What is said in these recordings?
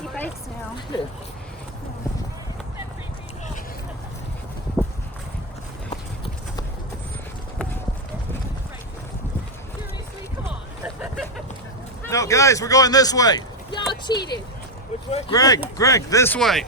He bikes now. Yeah. Seriously, come on. No, guys, we're going this way. Y'all cheated. Which way? Greg, this way.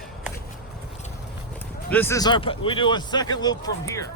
This is our, we do a second loop from here.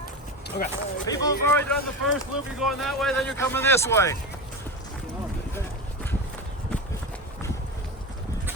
Okay. People who've already done the first loop, you're going that way, then you're coming this way.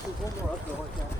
There's one more uphill like that.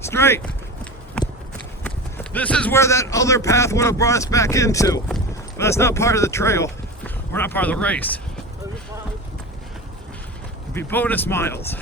Straight. This is where that other path would have brought us back into. But that's not part of the trail. We're not part of the race. It'd be bonus miles.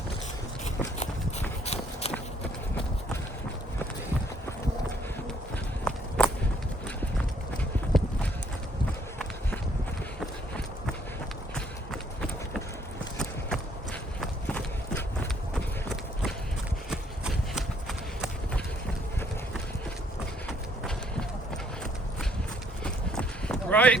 Right.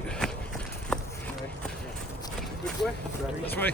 Which way? This way.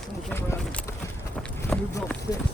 Someone came around and moved all the sticks.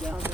Down there.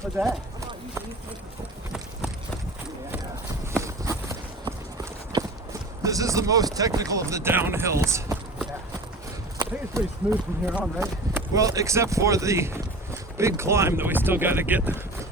What's that? This is the most technical of the downhills. Yeah. I think it's pretty smooth from here on, right? Well, except for the big climb that we still got to get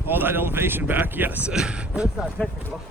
all that elevation back. Yes. But it's not technical.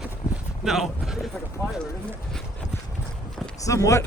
No. I think it's like a pilot, isn't it? Somewhat.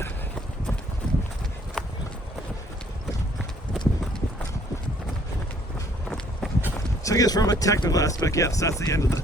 So I guess from a technical aspect, yes, that's the end of the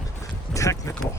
technical.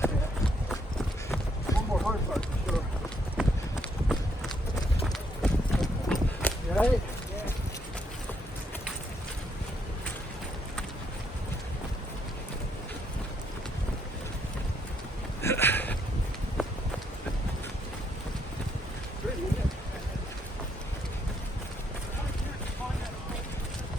One more hard part for sure. You right?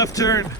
Left turn.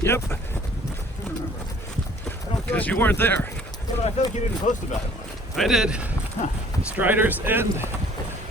Yep. Because you weren't there. Yeah, but I feel like you didn't post about it much. I did. Striders and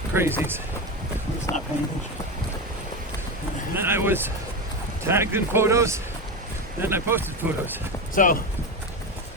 crazies. I'm just not paying attention. And then I was tagged in photos. Then I posted photos. So, do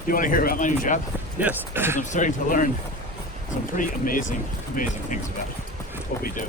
you want to hear about my new job? Yes. Because I'm starting to learn some pretty amazing things about what we do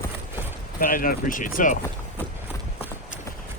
that I don't appreciate. So,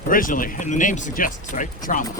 originally, and the name suggests, right, trauma,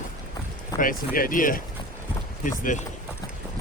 right? So the idea is that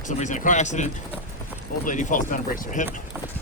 somebody's in a car accident, old lady falls down and breaks her hip.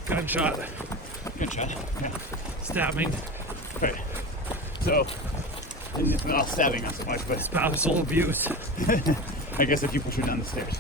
Gunshot. Yeah. Stabbing. Right. So, and well, stabbing not so much, but Spousal abuse. I guess if you push her down the stairs.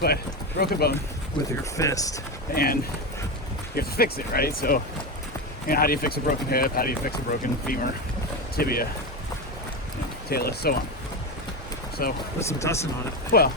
But broken bone, With your fist. and you have to fix it, right? So, how do you fix a broken hip? How do you fix a broken femur, tibia, talus, so on? So, Put some tussin on it. well,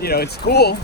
it's cool.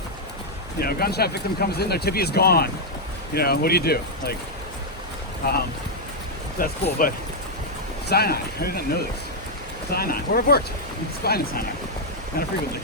Gunshot victim comes in, their tibia's gone. What do you do? Like, that's cool, but Sinai, I didn't know this. Sinai, where I've worked, it's fine in Sinai, kind of frequently.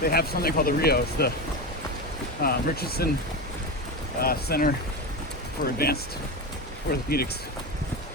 They have something called the Rio. It's the Richardson Center for Advanced Orthopedics,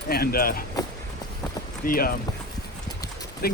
and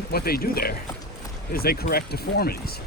what they do there is they correct deformities,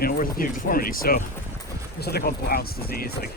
orthopedic deformities. So there's something called Blount's disease. Like,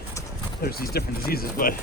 there's these different diseases, but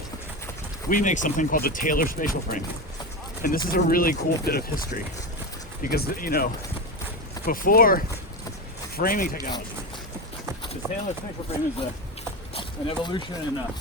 we make something called the Taylor spatial frame, and this is a really cool bit of history because before framing technology, the Taylor spatial frame is an evolution and a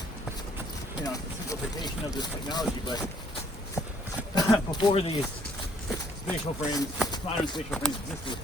simplification of this technology. But before these spatial frames, modern spatial frames existed,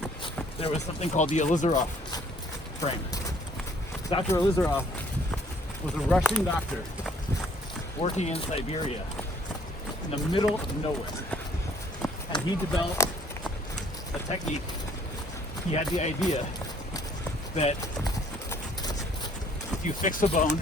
there was something called the Elizarov frame. Dr. Elizarov was a Russian doctor working in Siberia in the middle of nowhere. And he developed a technique. He had the idea that if you fix a bone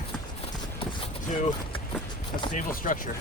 to a stable structure,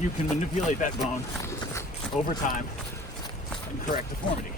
you can manipulate that bone over time and correct deformity.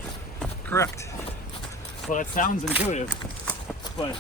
Correct. Well, that sounds intuitive, but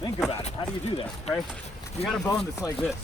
think about it. How do you do that, right? You got a bone that's like this,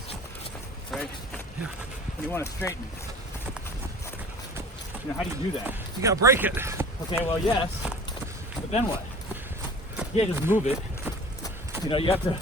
right? Yeah. And you want to straighten it. How do you do that? You gotta break it. Okay, well, yes, but then what? You can't just move it. You have to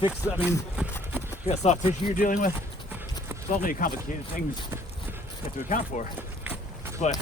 fix, you got soft tissue you're dealing with. So many complicated things you have to account for. But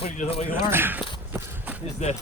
what you learn is that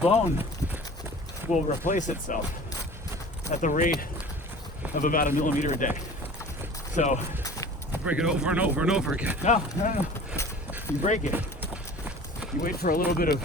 bone will replace itself at the rate of about 1 millimeter a day. So Break it over and over and over again. no. You break it. You wait for a little bit of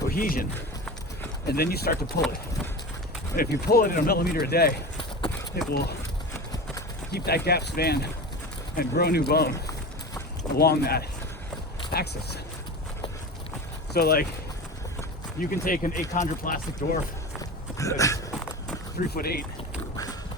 cohesion, and then you start to pull it. And if you pull it in 1 millimeter a day, it will keep that gap spanned and grow new bone along that axis. So, like, you can take an achondroplastic dwarf that's 3'8"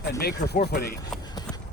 and make her 4'8"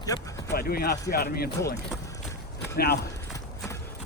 Yep. by doing osteotomy and pulling. Now,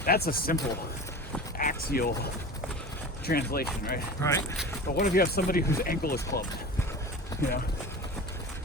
That's a simple axial translation, right? Right. But what if you have somebody whose ankle is clubbed? You know,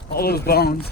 all those bones,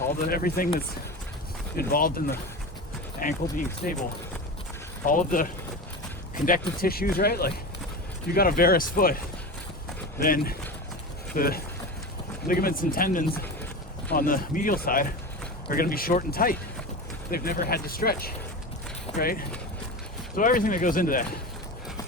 everything that's involved in the ankle being stable, all of the connective tissues, right? Like, if you got a varus foot, then the ligaments and tendons on the medial side are going to be short and tight. They've never had to stretch, right? So everything that goes into that.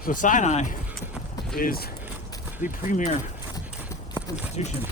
So Sinai is the premier institution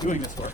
doing this work,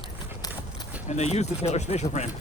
and they use the Taylor spatial frame.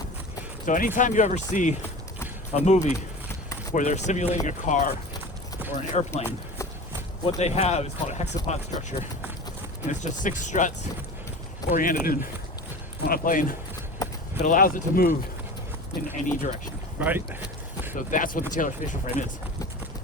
So anytime you ever see a movie where they're simulating a car or an airplane, what they have is called a hexapod structure, and it's just 6 struts oriented in on a plane that allows it to move in any direction. Right. So that's what the Taylor spatial frame is.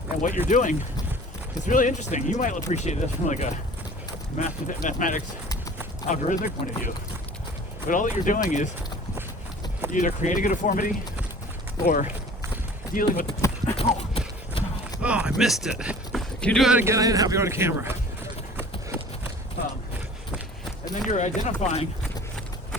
And what you're doing is really interesting. You might appreciate this from like a mathematics algorithmic point of view. But all that you're doing is either creating a deformity or dealing with... Oh, I missed it. Can you do that again? I didn't have you on camera. And then you're identifying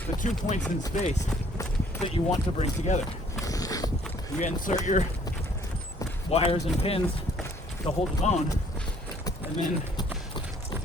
the 2 points in space that you want to bring together. You insert your wires and pins to hold the bone, and then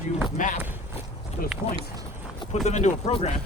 you map those points, put them into a program,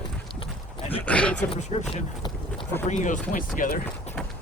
and it creates a prescription for bringing those points together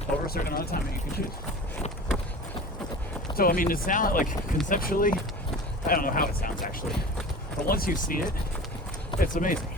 over a certain amount of time that you can choose. So, I mean, it sounds like conceptually, I don't know how it sounds actually, but once you see it, it's amazing.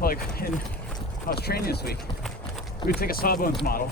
Like, I was training this week, we would take a sawbones model,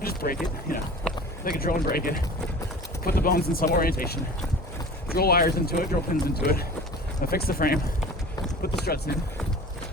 just break it, you know, take a drill and break it, put the bones in some orientation, drill wires into it, drill pins into it, affix the frame, put the struts in,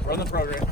run the program,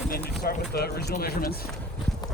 and then you start with the original measurements,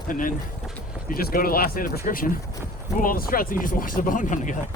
and then you just go to the last day of the prescription, move all the struts, and you just watch the bone come together.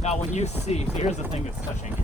Now when you see, here's the thing that's touching,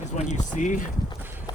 is when you see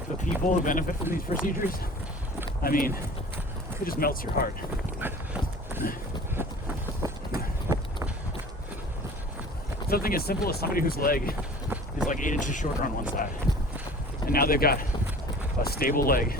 the people who benefit from these procedures, I mean, it just melts your heart. Something as simple as somebody whose leg is like 8 inches shorter on one side, and now they've got a stable leg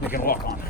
they can walk on.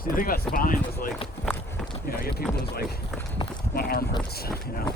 See, the thing about spine was like, you know, you get people who's like, my arm hurts, you know,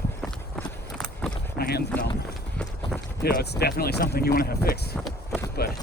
my hand's numb. You know, it's definitely something you want to have fixed. But,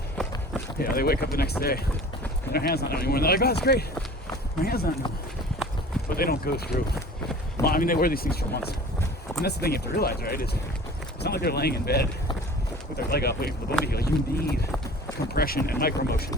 you know, they wake up the next day and their hand's not numb anymore. And they're like, oh, that's great. My hand's not numb. But they don't go through. Well, I mean, they wear these things for months. And that's the thing you have to realize, right? Is it's not like they're laying in bed with their leg up waiting for the bone to heal. You need compression and micromotion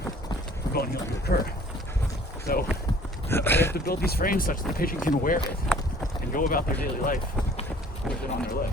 for bone healing to occur. So they have to build these frames such that the patient can wear it and go about their daily life with it on their leg.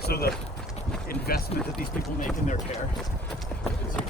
So the investment that these people make in their care is huge.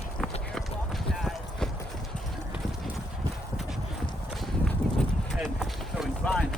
And so in spine,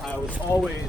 I was always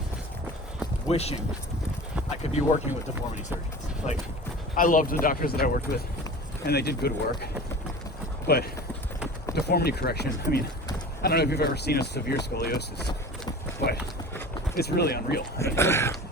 wishing I could be working with deformity surgeons. Like, I loved the doctors that I worked with, and they did good work. But deformity correction, I mean, I don't know if you've ever seen a severe scoliosis, but it's really unreal. I mean,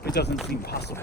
it doesn't seem possible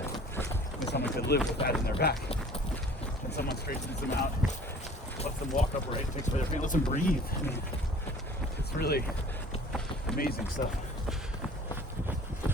that someone could live with that in their back. And someone straightens them out, lets them walk upright, takes away their pain, lets them breathe. I mean, it's really amazing stuff.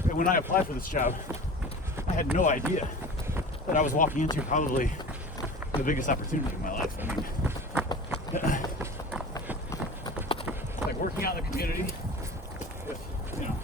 And when I applied for this job, I had no idea that I was walking into probably the biggest opportunity in my life. I mean, like working out in the community with, you know,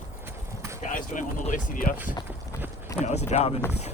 guys doing one of the CDFs, you know, it's a job and it's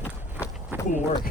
cool work.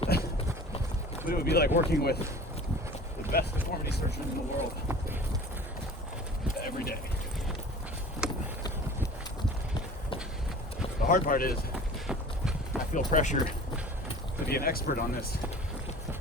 But it would be like working with the best deformity surgeons in the world every day. The hard part is I feel pressure to be an expert on this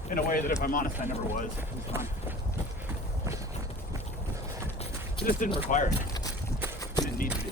in a way that, if I'm honest, I never was. It's fine. It just didn't require it. It didn't need to be.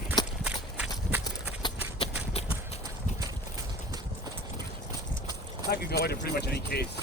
I could go into pretty much any case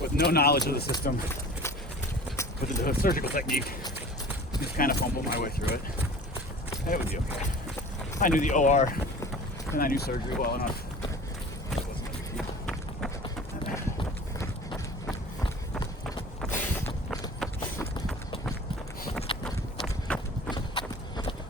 with no knowledge of the system with the surgical technique, just kind of fumbled my way through it. And it would be okay. I knew the OR and I knew surgery well enough. It wasn't a big deal.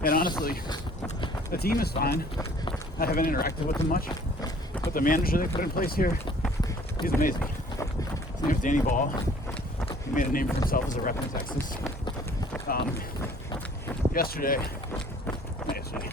And honestly, the team is fine. I haven't interacted with them much, but the manager they put in place here, he's amazing. His name is Danny Ball. He made a name for himself as a rep in Texas.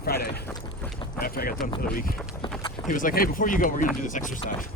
Friday, after I got done for the week, he was like, hey, before you go, we're gonna do this exercise.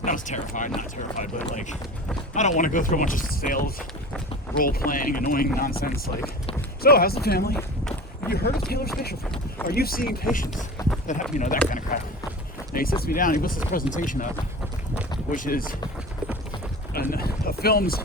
And I was terrified, not terrified, but like, I don't want to go through a bunch of sales, role-playing, annoying nonsense. Like, so how's the family? Have you heard of Taylor's facial? Are you seeing patients that have, that kind of crap? And he sits me down, he puts this presentation up, which is a films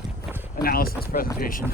analysis presentation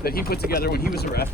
that he put together when he was a rep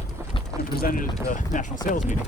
and presented it at the national sales meeting,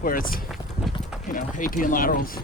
where it's, AP and laterals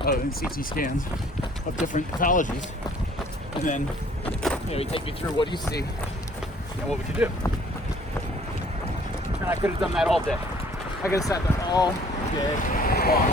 and CT scans of different pathologies, and then, you take me through what do you see, what would you do? And I could have done that all day. I could have sat there all day long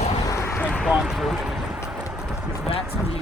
and gone through it. Because that to me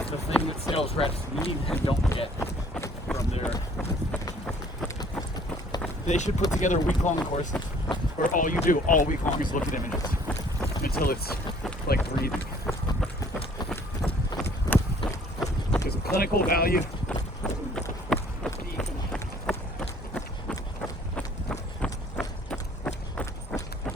is the thing that sales reps need and don't get from their. They should put together week-long courses where all you do all week long is look at images until it's like breathing. Because of clinical value.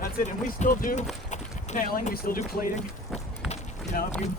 That's it, and we still do nailing, we still do plating. If you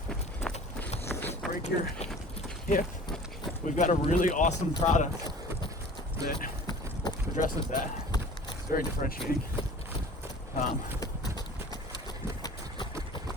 break your hip, we've got a really awesome product that addresses that. It's very differentiating.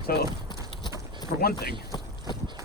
So, for one thing,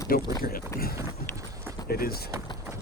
don't break your hip. It is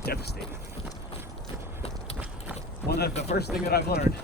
devastating. The first thing that I've learned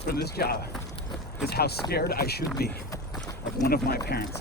from this job is how scared I should be of one of my parents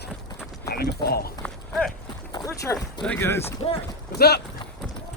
having a fall. Hey, Richard. Hey guys. What's up?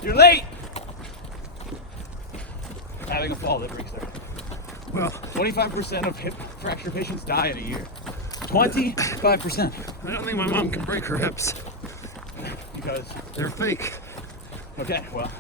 You're late. Having a fall that breaks their hip. Well, 25% of hip fracture patients die in a year. 25%. I don't think my mom can break her hips. Because they're fake. Okay, well,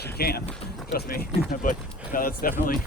she can. Trust me. But that's definitely,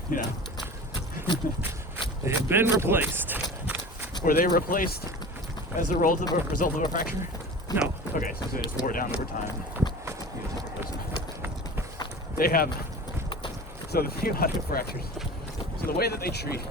They have been replaced. Were they replaced as a result of a fracture? No. Okay, so they just wore down over time. They have. So the thing about hip fractures. So the way that they treat.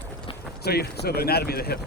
So the anatomy of the hip.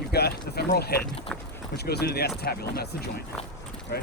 You've got the femoral head, which goes into the acetabulum. That's the joint, right?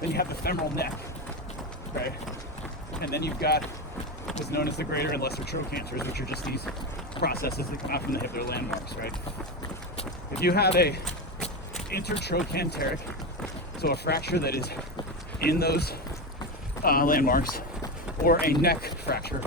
Then you have the femoral neck, right? And then you've got what's known as the greater and lesser trochanters, which are just these processes that come out from the hip. They're landmarks, right? If you have a intertrochanteric, so a fracture that is in those landmarks, or a neck fracture,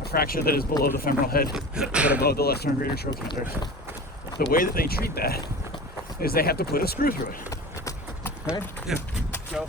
a fracture that is below the femoral head, but above the lesser and greater trochanters, the way that they treat that is they have to put a screw through it. Okay? Yeah. So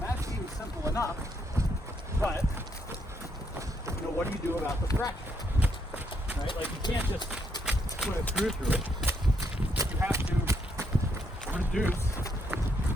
that seems simple enough, but what do you do about the fracture? Right? Like, you can't just put a screw through it. You have to reduce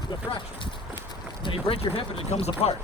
the fracture. Then you break your hip and it comes apart.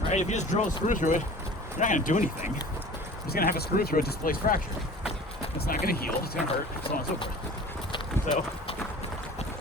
Right? If you just drill a screw through it, you're not going to do anything. You're just going to have a screw through a displaced fracture. It's not going to heal. It's going to hurt, so on and so forth. So,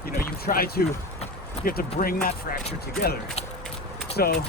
you have to bring that fracture together. So,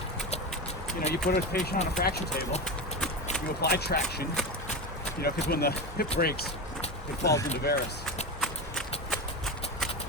you put a patient on a fracture table, you apply traction, because when the hip breaks, it falls into varus,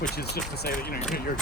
which is just to say that, your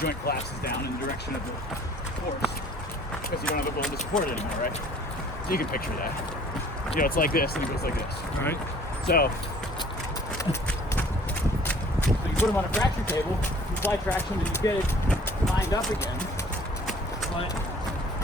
joint collapses down in the direction of the force. because you don't have a bone to support it anymore, right? So you can picture that. You know, it's like this and it goes like this. Right. So you put them on a fracture table, you apply traction and you get it lined up again. But,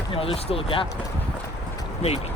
you know, there's still a gap there. Maybe.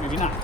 Maybe not.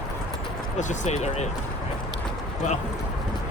Let's just say there is. Right? Well,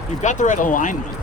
you've got the right alignment.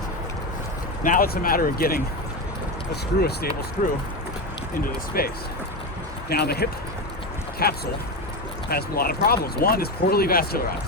Now it's a matter of getting a stable screw, into the space. Now the hip capsule has a lot of problems. One is poorly vascularized.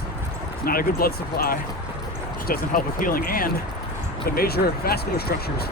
It's not a good blood supply, which doesn't help with healing, and the major vascular structures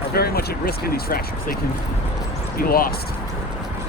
are very much at risk in these fractures. They can be lost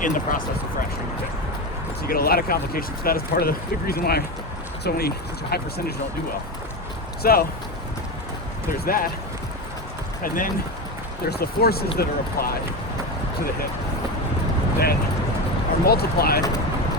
in the process of fracturing the hip. So you get a lot of complications. That is part of the big reason why such a high percentage don't do well. So there's that. And then there's the forces that are applied to the hip that are multiplied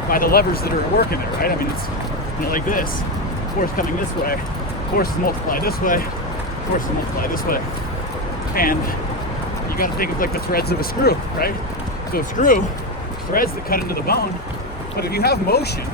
by the levers that are at work in there, right? I mean, it's, you know, like this, force coming this way, forces multiply this way, forces multiply this way. And you got to think of like the threads of a screw, right? So a screw, threads that cut into the bone, but if you have motion,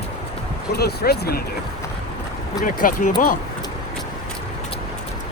what are those threads going to do? They're going to cut through the bone.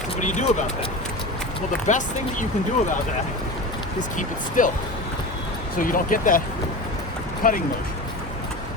So what do you do about that? Well, the best thing that you can do about that is keep it still, so you don't get that cutting motion.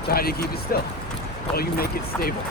So how do you keep it still? Well, you make it stable.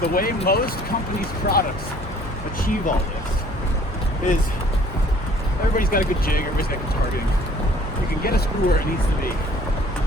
The way most companies' products achieve all this is everybody's got a good jig, everybody's got good targeting. You can get a screw where it needs to be,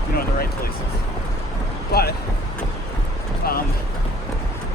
you know, in the right places. But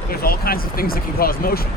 there's all kinds of things that can cause motion.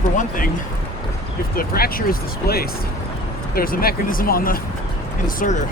For one thing, if the fracture is displaced, there's a mechanism on the inserter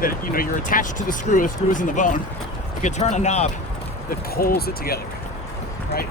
that, you know, you're attached to the screw is in the bone. You can turn a knob that pulls it together, right?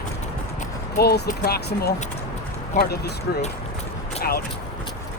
Pulls the proximal part of the screw out,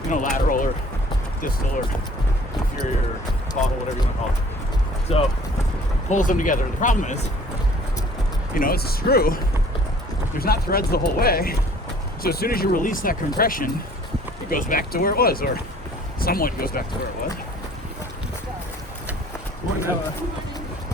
you know, lateral or distal or inferior or caudal, whatever you want to call it. So, pulls them together. The problem is, you know, it's a screw. There's not threads the whole way. So as soon as you release that compression, it goes back to where it was, or somewhat goes back to where it was.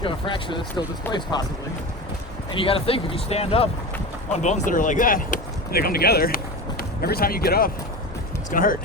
You have a fracture that's still displaced, possibly. And you got to think, if you stand up on bones that are like that, and they come together, every time you get up, it's going to hurt.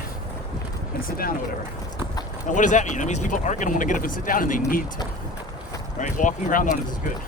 And sit down or whatever. Now, what does that mean? That means people aren't going to want to get up and sit down, and they need to. Right? Walking around on it is good.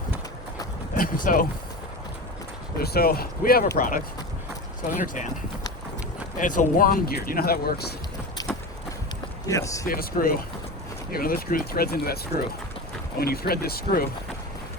So we have a product. It's called Intertan, and it's a worm gear. Do you know how that works? Yes. You have a screw, you have another screw that threads into that screw, and when you thread this screw,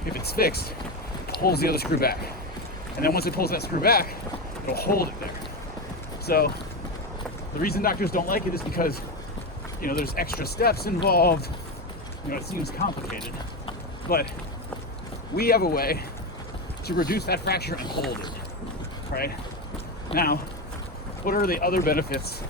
if it's fixed, it pulls the other screw back, and then once it pulls that screw back, it'll hold it there. So the reason doctors don't like it is because, you know, there's extra steps involved. You know, it seems complicated, but we have a way to reduce that fracture and hold it, right? Now, what are the other benefits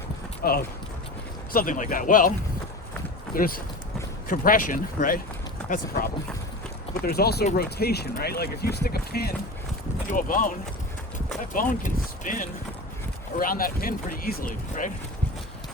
of something like that? Well, there's compression, right? That's a problem. But there's also rotation, right? Like if you stick a pin into a bone, that bone can spin around that pin pretty easily, right?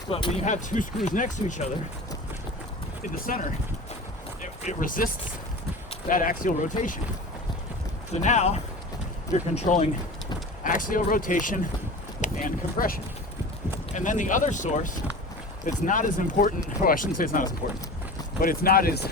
But when you have two screws next to each other in the center, it resists that axial rotation. So now you're controlling axial rotation and compression. And then the other source that's not as important, oh, I shouldn't say it's not as important, but it's not as,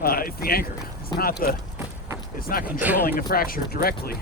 it's the anchor. It's not controlling the fracture directly,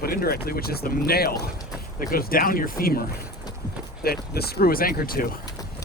but indirectly, which is the nail that goes down your femur that the screw is anchored to,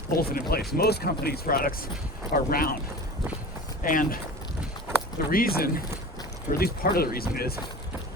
holds it in place. Most companies' products are round. And the reason, or at least part of the reason, is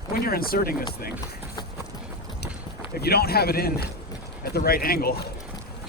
when you're inserting this thing, if you don't have it in at the right angle,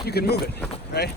you can move it, right?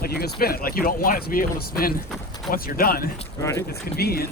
Like you can spin it. Like you don't want it to be able to spin once you're done. Right. It's convenient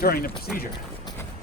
during the procedure.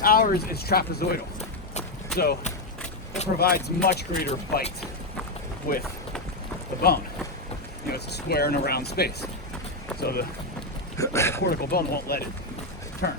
Ours is trapezoidal, so it provides much greater bite with the bone. You know, it's a square in a round space, so the cortical bone won't let it turn.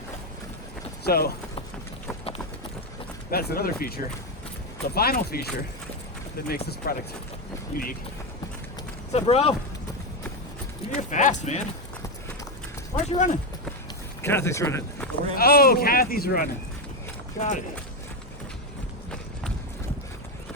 So that's another feature. The final feature that makes this product unique. What's up, bro? You're fast, man. Why aren't you running? Kathy's running. Oh, Kathy's running. Got it.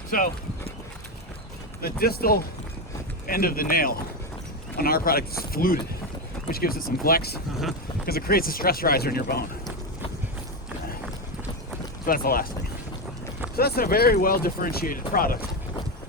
So, the distal end of the nail on our product is fluted, which gives it some flex, because it creates a stress riser in your bone. So that's the last thing. So that's a very well differentiated product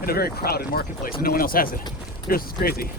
in a very crowded marketplace, and no one else has it. Here's what's crazy.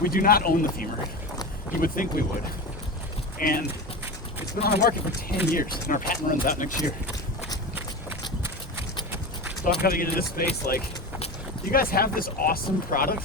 We do not own the femur. You would think we would. And it's been on the market for 10 years, and our patent runs out next year. So I'm coming into this space like, you guys have this awesome product,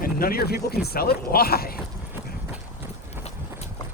and none of your people can sell it? Why?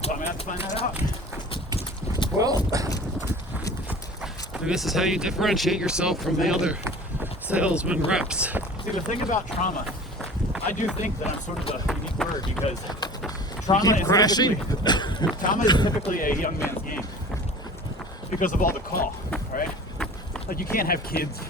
So I'm gonna have to find that out. Well, and this is how you differentiate yourself from the other salesman reps. See, the thing about trauma, I do think that I'm sort of a unique word because trauma is typically a young man's game because of all the call, right? Like you can't have kids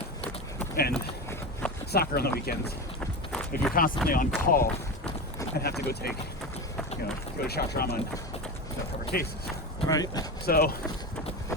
and soccer on the weekends if you're constantly on call and have to go take, go to shot trauma and cover cases. Right. So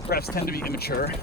reps tend to be immature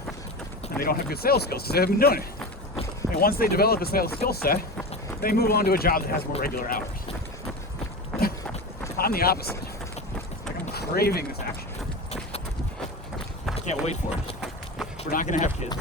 and they don't have good sales skills because they haven't been doing it. And once they develop a sales skill set, they move on to a job that has more regular hours. I'm the opposite. Like I'm craving this action. I can't wait for it. We're not gonna have kids.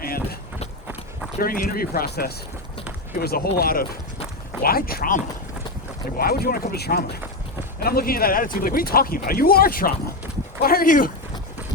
And during the interview process, it was a whole lot of, why trauma? Like, why would you want to come to trauma? And I'm looking at that attitude like, what are you talking about? You are trauma. Why are you,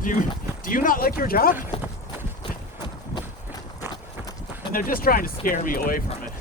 do you not like your job? And they're just trying to scare me away from it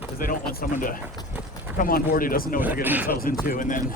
because they don't want someone to come on board who doesn't know what they're getting themselves into and then,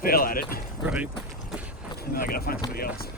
fail at it. Right. And then I gotta find somebody else.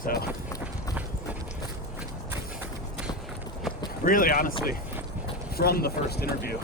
So, really honestly, from the first interview,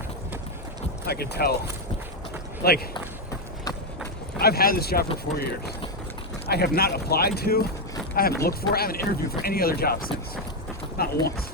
I could tell, like, I've had this job for 4 years. I have not applied to, I haven't looked for, I haven't interviewed for any other job since. Not once.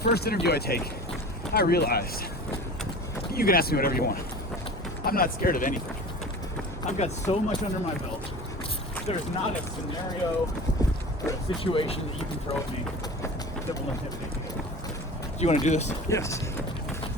First interview I take, I realized you can ask me whatever you want. I'm not scared of anything. I've got so much under my belt. There's not a scenario or a situation that you can throw at me that will intimidate me. Do you want to do this? Yes.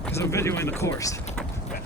Because I'm videoing the course. Okay.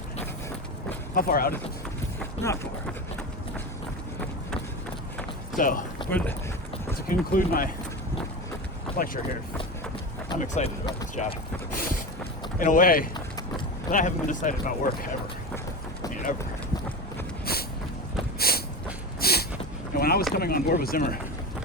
How far out is it? Not far. So, to conclude my lecture here, I'm excited about this job. In a way that I haven't been excited about work ever. I mean, ever. And when I was coming on board with Zimmer,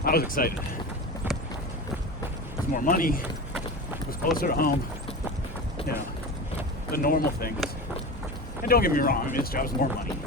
I was excited. It was more money, it was closer to home, the normal things. And don't get me wrong, I mean, this job is more money.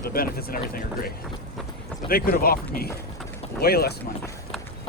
The benefits and everything are great. But they could have offered me way less money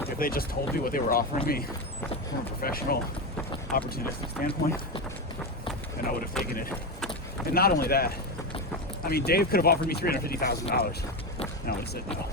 if they just told me what they were offering me from a professional, opportunistic standpoint, and I would have taken it. And not only that, I mean, Dave could have offered me $350,000, and I would have said no.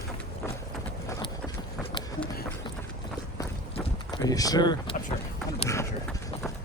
Are you sure? I'm sure. 100% sure.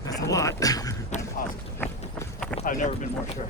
That's a lot. I'm positive. I've never been more sure.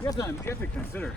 You have to consider,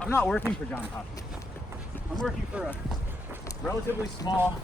I'm not working for John Hopkins. I'm working for a relatively small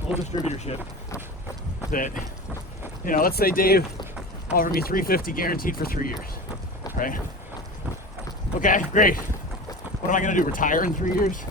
little distributorship that, let's say Dave offered me $350 guaranteed for 3 years, right? Okay, great. What am I gonna do, retire in 3 years?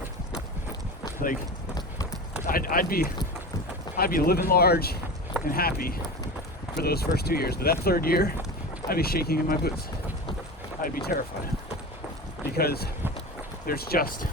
Like, I'd be living large and happy for those first 2 years, but that third year, I'd be shaking in my boots. I'd be terrified because there's just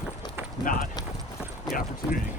not the opportunity.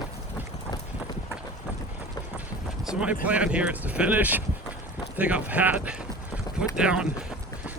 So my plan here is to finish, take off hat, put down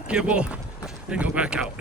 gimbal, and go back out.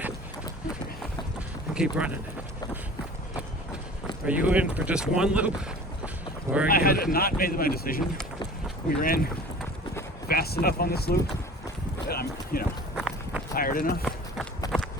And keep running. Are you in for just one loop? Or are I you... had not made my decision. We ran fast enough on this loop that I'm, tired enough.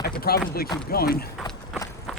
I could probably keep going.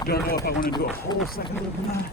Don't know if I want to do a whole second loop or not.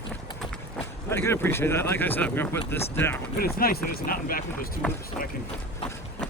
I can appreciate that. Like I said, I'm going to put this down. But it's nice that it's an out and back with those two loops so I can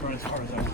run as far as I want.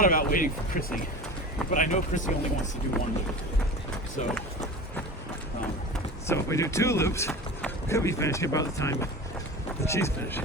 thought about waiting for Chrissy, but I know Chrissy only wants to do one loop. So, So if we do 2 loops, we'll be finishing about the time that she's finishing.